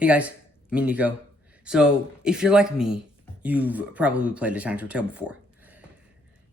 Hey guys, me Nico. So, if you're like me, you've probably played A TownShip Tale before.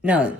Now,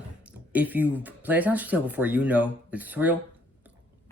if you've played A TownShip Tale before, you know the tutorial,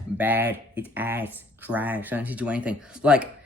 bad, it's ass, trash, doesn't teach you anything. Like,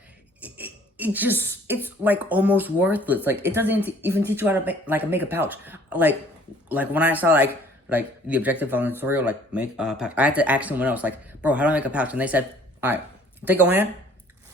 it's like almost worthless. Like, it doesn't even teach you how to make a pouch. Like when I saw like the objective on the tutorial, like make a pouch, I had to ask someone else, like, bro, how do I make a pouch? And they said, alright, take your hand,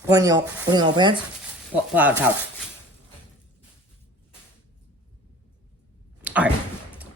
put in your pants, pull out a pouch. Alright,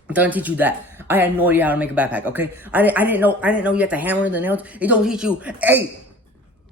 it doesn't teach you that. I had no idea how to make a backpack, okay? I didn't know you have to hammer in the nails. It don't teach you, hey,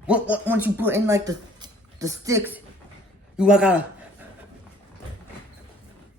once you put in like the sticks, you gotta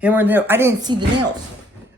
hammer in the nails. I didn't see the nails.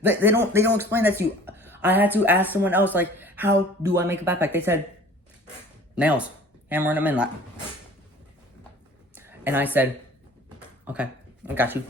They don't explain that to you. I had to ask someone else, like, how do I make a backpack? They said, nails, hammering them in like. And I said, okay, I got you.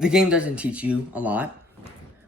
The game doesn't teach you a lot,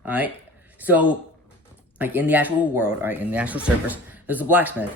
alright? So, like in the actual world, alright, in the actual servers, there's a blacksmith.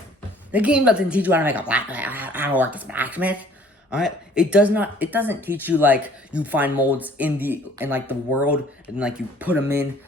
The game doesn't teach you how to make a blacksmith, how to work this blacksmith, alright? It doesn't teach you, like, you find molds in like the world, and like you put them in.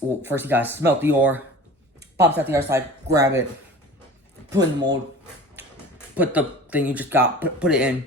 Well, first you gotta smelt the ore, pops out the other side, grab it, put in the mold, put the thing you just got, put it in,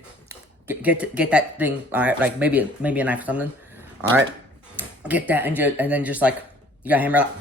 get that thing, alright, like maybe a knife or something. Alright, get that and then just like, you gotta hammer out.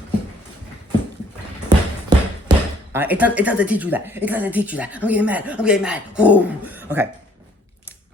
Alright, it doesn't teach you that. It doesn't teach you that. I'm getting mad. Woo. Okay.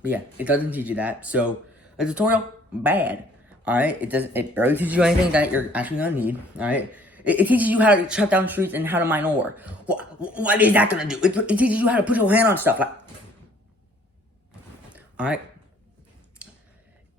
But yeah, it doesn't teach you that. So, the tutorial, bad. Alright, it barely teaches you anything that you're actually gonna need. Alright, it teaches you how to chop down trees and how to mine ore. What is that gonna do? It teaches you how to put your hand on stuff. Like, alright.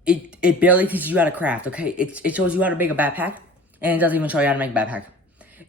It barely teaches you how to craft, okay? It shows you how to make a backpack, and it doesn't even show you how to make a backpack.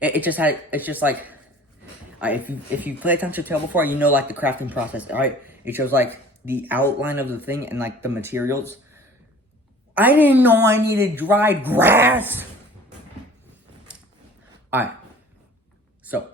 It's just like, if you played A TownShip Tale before, you know like the crafting process, alright? It shows like the outline of the thing and like the materials. I didn't know I needed dried grass. Alright, so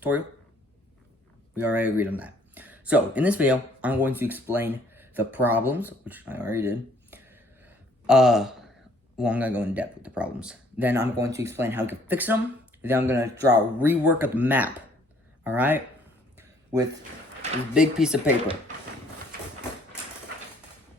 tutorial. We already agreed on that. So in this video, I'm going to explain the problems, which I already did. Well, I'm gonna go in depth with the problems. Then I'm going to explain how to fix them. Then I'm gonna draw a rework of the map. Alright? With this big piece of paper.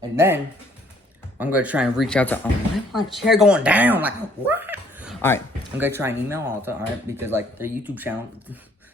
And then I'm gonna try and reach out to, why is my chair going down? Like, what? Alright, I'm gonna try and email Alta, alright? Because like the YouTube channel,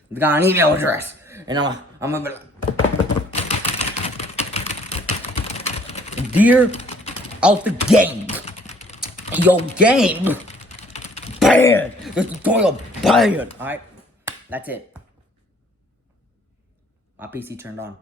they got an email address. And I'm gonna be like, dear Alpha Game, your game bad. The tutorial bad. Alright, that's it. My PC turned on.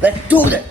Let's do this.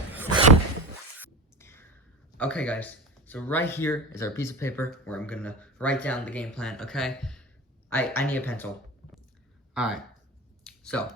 Okay, guys. So right here is our piece of paper where I'm gonna write down the game plan. Okay, I need a pencil. Alright, so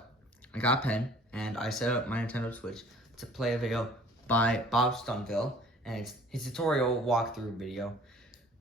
I got a pen. And I set up my Nintendo Switch to play a video by Bob Stunville, and it's his tutorial walkthrough video.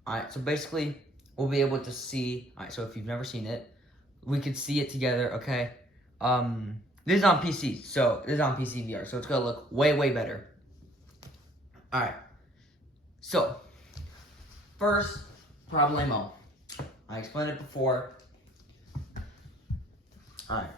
Alright, so basically, we'll be able to see, alright, so if you've never seen it, we could see it together, okay? This is on PC, so this is on PC VR, so it's gonna look way better. Alright, so, first problemo. I explained it before. Alright.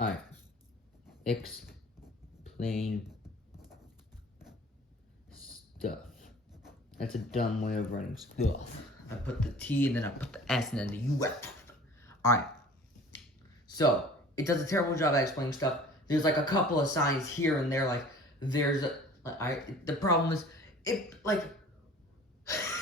Alright, explain stuff. That's a dumb way of writing stuff. I put the T and then I put the S and then the U. Alright, so it does a terrible job at explaining stuff. There's like a couple of signs here and there, like there's the problem is,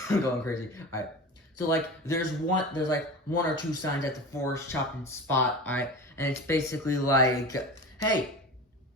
I'm going crazy. Alright, so like there's like one or two signs at the forest chopping spot, alright? And it's basically like, hey,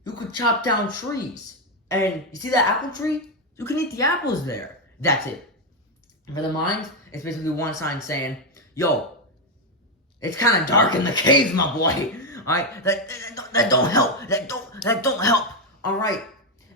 you could chop down trees. And you see that apple tree? You can eat the apples there. That's it. For the mines, it's basically one sign saying, yo, it's kind of dark in the caves, my boy. Alright? That don't help. That don't help. Alright?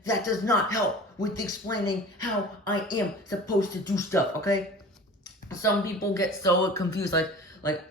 That does not help with explaining how I am supposed to do stuff, okay? Some people get so confused, like,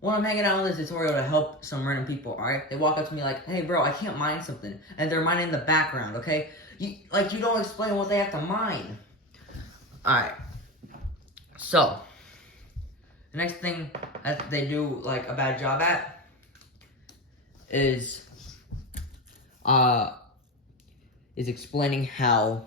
when I'm hanging out on this tutorial to help some random people, alright? They walk up to me like, hey bro, I can't mine something. And they're mining in the background, okay? You don't explain what they have to mine. Alright. So, the next thing that they do, like, a bad job at is explaining how,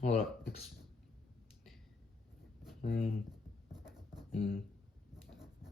hold up,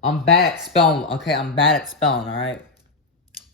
I'm bad at spelling, okay? I'm bad at spelling, alright?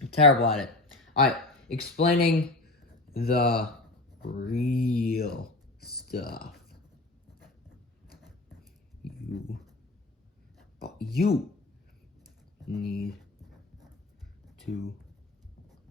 I'm terrible at it. Alright, explaining the real stuff. You need to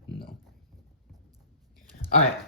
know. Alright,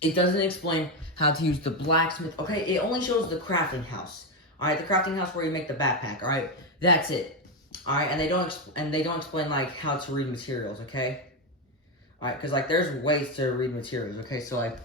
it doesn't explain how to use the blacksmith, okay? It only shows the crafting house. Alright, the crafting house where you make the backpack, alright? That's it. Alright, and they don't explain like how to read materials, okay? Alright, because like there's ways to read materials, okay? So like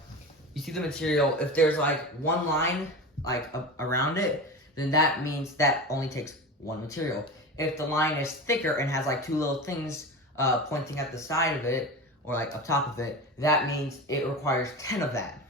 you see the material, if there's like one line like around it, then that means that only takes one material. If the line is thicker and has like two little things pointing at the side of it, or like up top of it, that means it requires 10 of that.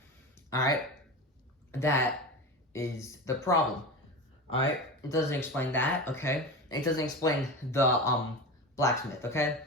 Alright? That is the problem. Alright? It doesn't explain that, okay? It doesn't explain the blacksmith, okay?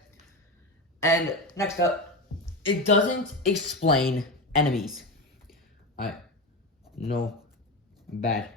And next up, it doesn't explain enemies. Alright. No bad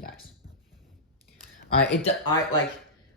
guys. Alright,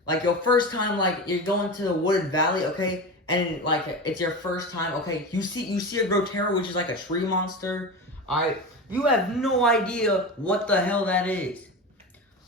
like your first time, like you're going to the wooded valley, okay? And like it's your first time, okay? You see a Grotera, which is like a tree monster. Alright, you have no idea what the hell that is.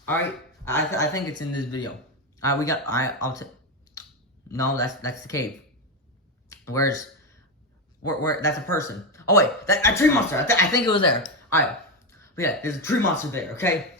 Alright, I think it's in this video. Alright, no, that's the cave. Where that's a person. Oh wait, a tree monster. I think it was there. Alright, but yeah, there's a tree monster there, okay?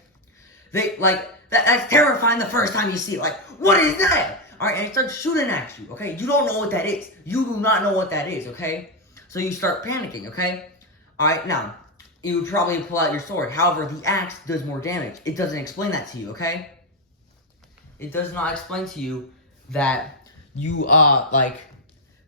That's terrifying the first time you see it. Like, what is that? Alright, and it starts shooting at you, okay? You don't know what that is. You do not know what that is, okay? So you start panicking, okay? Alright, now, you would probably pull out your sword. However, the axe does more damage. It doesn't explain that to you, okay? It does not explain to you that you,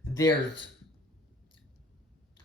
there's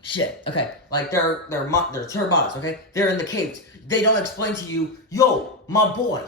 shit, okay? Like, they're turbots, okay? They're in the caves. They don't explain to you, yo, my boy,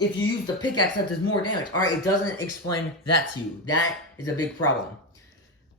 if you use the pickaxe, that does more damage. Alright, it doesn't explain that to you. That is a big problem.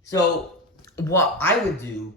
So, what I would do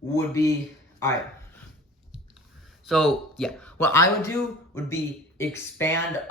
would be, alright. So, yeah. What I would do would be expand,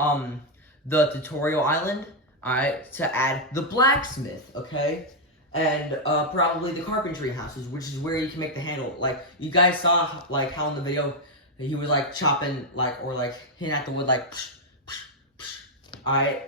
the tutorial island, alright, to add the blacksmith, okay? And, probably the carpentry houses, which is where you can make the handle. Like, you guys saw, like, how in the video, he was, like, chopping, like, or, like, hitting at the wood, like, psh, psh, psh, alright?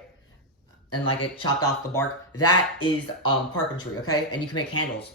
And, like, it chopped off the bark. That is, carpentry, okay? And you can make handles.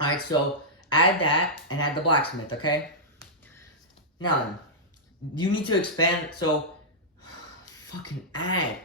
Alright, so, add that, and add the blacksmith, okay? Now then, you need to expand, so, fucking add.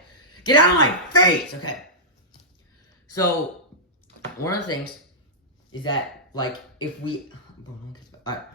Get out of my face! Okay. So, one of the things is that, like, if we, alright.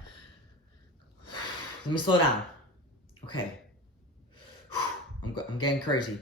Let me slow down. Okay. I'm getting crazy.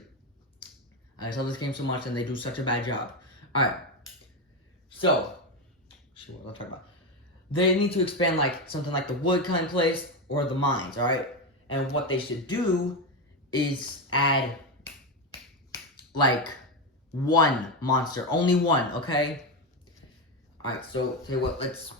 I just love this game so much and they do such a bad job. Alright. So, shit, what was I talking about? They need to expand, like, something like the wood cutting place or the mines, alright? And what they should do is add, like, one monster. Only one, okay? Alright, so, tell you what, let's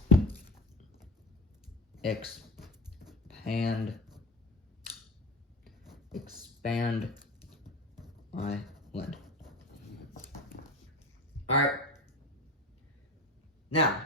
expand island. Alright. Now,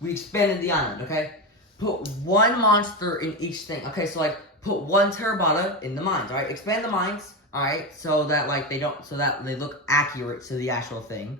we expanded the island, okay? Put one monster in each thing. Okay, so like put one Terabata in the mines, alright? Expand the mines, alright, so that like so that they look accurate to the actual thing.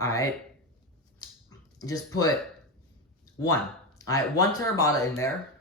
Alright. Just put one. Alright, one Terabata in there,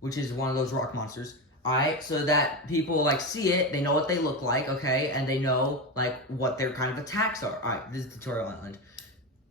which is one of those rock monsters. Alright, so that people like see it, they know what they look like, okay, and they know like what their kind of attacks are. Alright, this is Tutorial Island.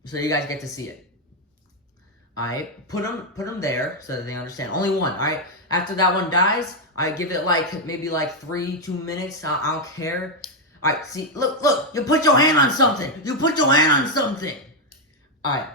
So you guys get to see it. Alright, put them there so that they understand. Only one, alright? After that one dies, I give it like maybe like 2 minutes. I don't care. All right, see, look, you put your hand on something. You put your hand on something. All right.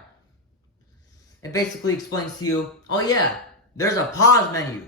It basically explains to you, oh yeah, there's a pause menu.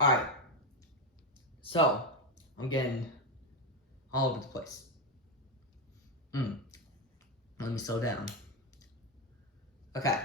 All right. So, I'm getting all over the place. Let me slow down. Okay.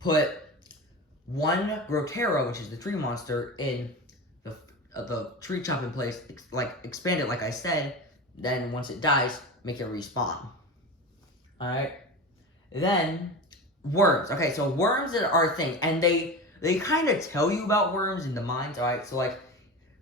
Put one Grotero, which is the tree monster, in the tree chopping place. Like expand it, like I said. Then once it dies, make it respawn. All right. Then worms. Okay, so worms are a thing, and they kind of tell you about worms in the mines. All right. So like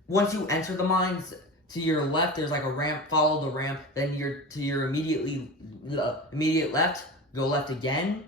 once you enter the mines, to your left there's like a ramp. Follow the ramp. Then to your immediate left. Go left again,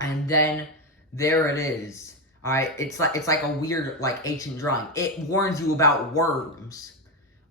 and then there it is. All right. It's like a weird like ancient drawing. It warns you about worms.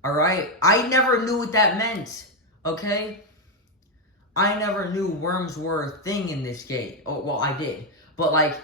All right. I never knew what that meant. Okay. I never knew worms were a thing in this game. Oh, well, I did. But, like,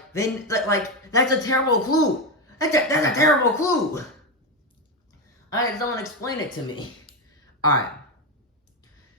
that's a terrible clue. That's a terrible clue. Alright, someone explain it to me. Alright.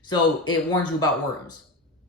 So, it warns you about worms.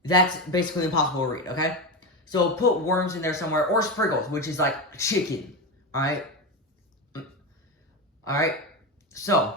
That's basically impossible to read, okay? So, put worms in there somewhere, or spriggles, which is like chicken. Alright? Alright? So.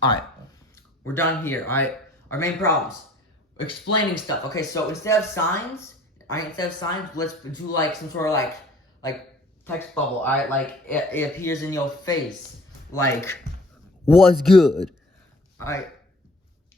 Alright. We're done here, alright? Our main problems. Explaining stuff. Okay, so instead of signs, let's do like some sort of like text bubble. Alright, like it appears in your face. Like, what's good? Alright.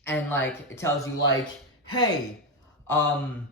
And like it tells you like, hey, go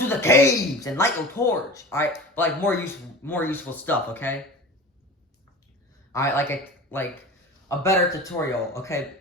to the caves and light your torch. Alright, but like more useful stuff, okay? Alright, like a better tutorial, okay?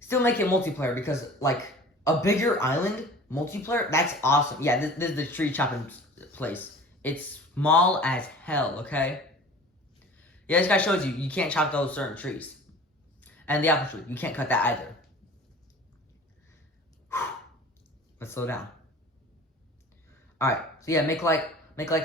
Still make it multiplayer because, like, a bigger island multiplayer, that's awesome. Yeah, this is the tree chopping place. It's small as hell, okay? Yeah, this guy shows you can't chop those certain trees. And the apple tree, you can't cut that either. Whew. Let's slow down. Alright, so yeah, make like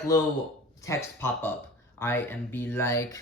little text pop up. Alright, and be like,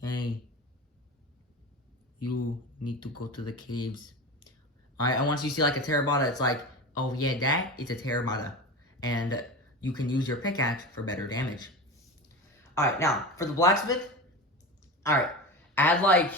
hey, you need to go to the caves. Alright, and once you see like a Terabata, it's like, oh yeah, that is a Terabata. And you can use your pickaxe for better damage. Alright, now, for the blacksmith, alright, add like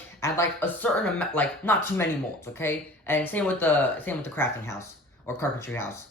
a certain amount, like, not too many molds, okay? And same with the crafting house, or carpentry house.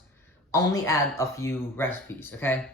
Only add a few recipes, okay?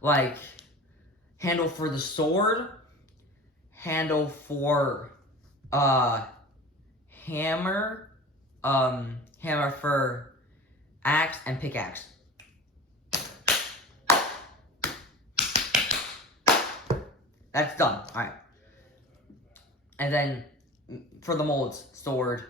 Like, handle for the sword, handle for, hammer, hammer for axe and pickaxe. That's done. Alright. And then for the molds, sword,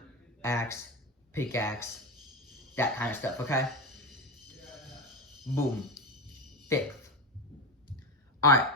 axe, pickaxe, that kind of stuff, okay? Boom. Fifth. Alright.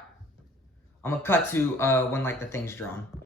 I'm gonna cut to when like the thing's drawn.